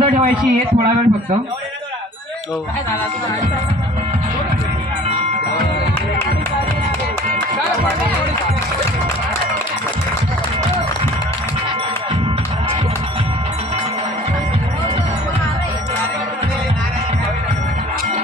शांतता ठेवायची आहे थोडा वेळ फक्त.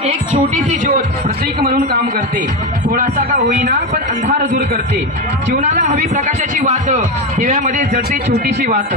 एक छोटीशी ज्योत प्रतीक म्हणून काम करते, थोडासा का होईना पण अंधार दूर करते. जीवनाला हवी प्रकाशाची वात, दिव्यामध्ये जडते छोटीशी वात,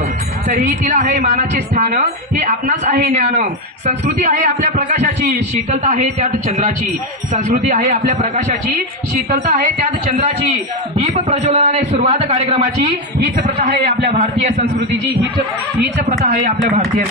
तरीही तिला आहे मानाचे स्थान, हे आपणास आहे ज्ञान. संस्कृती आहे आपल्या प्रकाशाची, शीतलता आहे त्यात चंद्राची. संस्कृती आहे आपल्या प्रकाशाची, शीतलता आहे त्यात चंद्राची. दीप प्रज्वलनाने सुरुवात कार्यक्रमाची, हीच प्रथा आहे आपल्या भारतीय संस्कृतीची, हीच प्रथा आहे आपल्या भारतीय.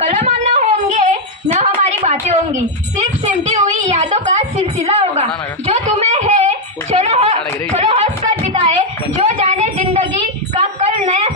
कलम न होंगे न हमारी बातें होंगी, सिर्फ सिमटी हुई यादों का सिलसिला होगा. जो तुम्हें है चलो हंस कर बिताए, जो जाने जिंदगी का कल नया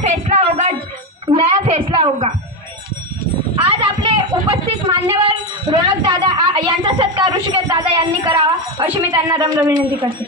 फैसला होगा. आज आपले उपस्थित मान्यवर रोनक दादा यांचा सत्कार ऋषिकेश दादा यांनी करावा अशी मी त्यांना नम्र विनंती करते.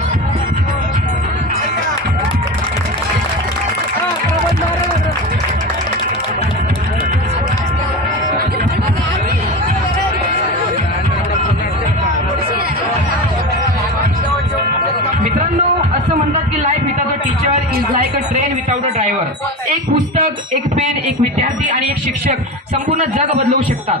मित्रांनो, असं म्हणतात की life without a teacher is like a train without a driver. एक पुस्तक, एक पेन, एक विद्यार्थी आणि एक शिक्षक संपूर्ण जग बदलवू शकतात.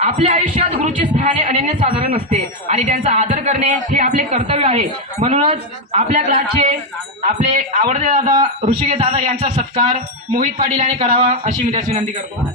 आपल्या आयुष्यात गुरुचे स्थान हे अनन्यसाधारण असते आणि त्यांचा आदर करणे हे आपले कर्तव्य आहे. म्हणूनच आपल्या क्लासचे आपले आवडते दादा ऋषिकेश दादा यांचा सत्कार मोहित पाटील यांनी करावा अशी मी त्याची विनंती करतो.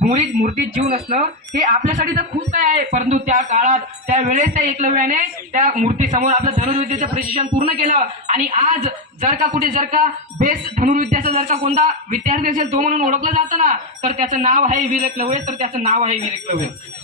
मुळीत मूर्तीत जीव नसणं हे आपल्यासाठी तर खूप काय आहे, परंतु त्या काळात त्या वेळेस त्या एकलव्याने त्या मूर्तीसमोर आपलं धनुर्विद्येचं प्रशिक्षण पूर्ण केलं. आणि आज जर का कुठे जर का बेस्ट धनुर्विद्याचा जर का कोणता विद्यार्थी असेल तो म्हणून ओळखला जातं ना, तर त्याचं नाव आहे वीर एकलव्य.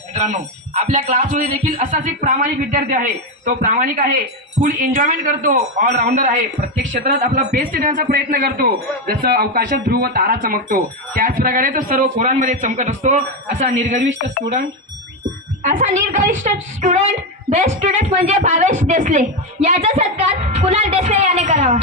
मित्रांनो, आपल्या क्लासमध्ये देखील असाच एक प्रामाणिक विद्यार्थी आहे. तो प्रामाणिक आहे, फुल एन्जॉयमेंट करतो, ऑलराऊंडर आहे, प्रत्येक क्षेत्रात आपला बेस्ट देण्याचा प्रयत्न करतो. जसं अवकाशात ध्रुव तारा चमकतो त्याच प्रकारे तो सर्व खोरांमध्ये चमकत असतो. असा निर्गरिष्ठ स्टुडंट बेस्ट स्टुडंट म्हणजे भावेश देसले. याचा सत्कार कुणाल देसले याने करावा.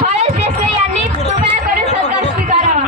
भावेश देसले यांनी कृपया करून सत्कार स्वीकारावा.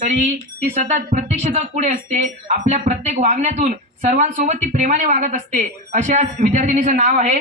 तरी ती सतत प्रत्येक क्षेत्रात पुढे असते. आपल्या प्रत्येक वागण्यातून सर्वांसोबत ती प्रेमाने वागत असते. अशाच विद्यार्थिनीचं नाव आहे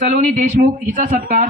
सलोनी देशमुख. हिचा सत्कार,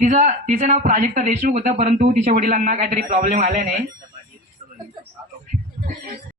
तिचं नाव प्राजक्ता देशमुख होतं, परंतु तिच्या वडिलांना काहीतरी प्रॉब्लेम आल्याने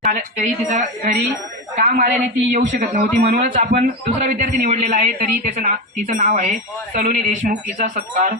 तरी तिचं घरी काम आल्याने ती येऊ शकत नव्हती. म्हणूनच आपण दुसरा विद्यार्थी निवडलेला आहे. तरी तिचं नाव आहे सलोनी देशमुख. हिचा सत्कार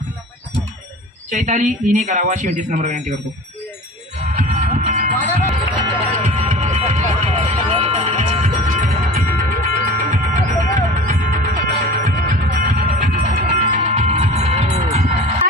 चैताली हिने करावा अशी नम्र विनंती करतो.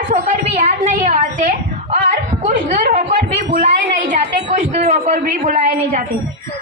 होकर भी याद नहीं आते और कुछ दूर होकर भी बुलाए नहीं जाते.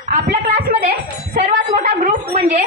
आपल्या क्लासमध्ये सर्वात मोठा ग्रुप म्हणजे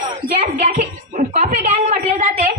कॉफी गँग म्हटले जाते.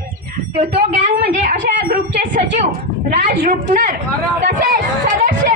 तो गँग म्हणजे अशा ग्रुपचे सचिव राज रुपनर, तसेच सदस्य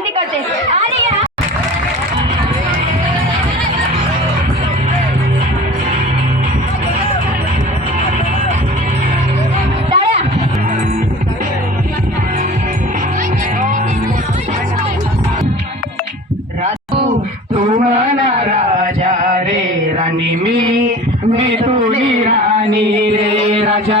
रे राजा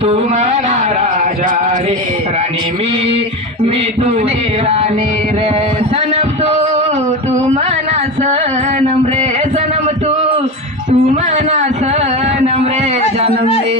तू मना राजा रे राणी मी तुने राणी रे सनम तू मना सनम रे सनम तू मना सनम रे जानम रे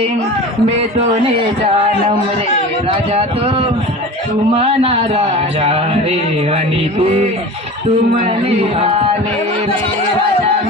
मैं तोने जानम रे राजा तू मना राजा रे राणी तू मने राणे रे राजा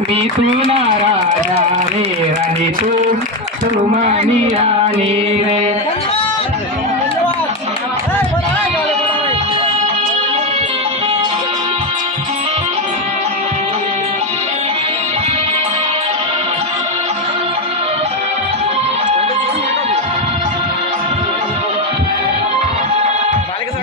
मी तुला राजा रे राणी तू मानी राणी रे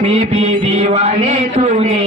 मी भी दीवाने तूने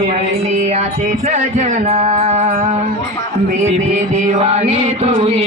वैली आते सजना मी भी दीवाने तूने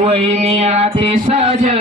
वैनी आते सज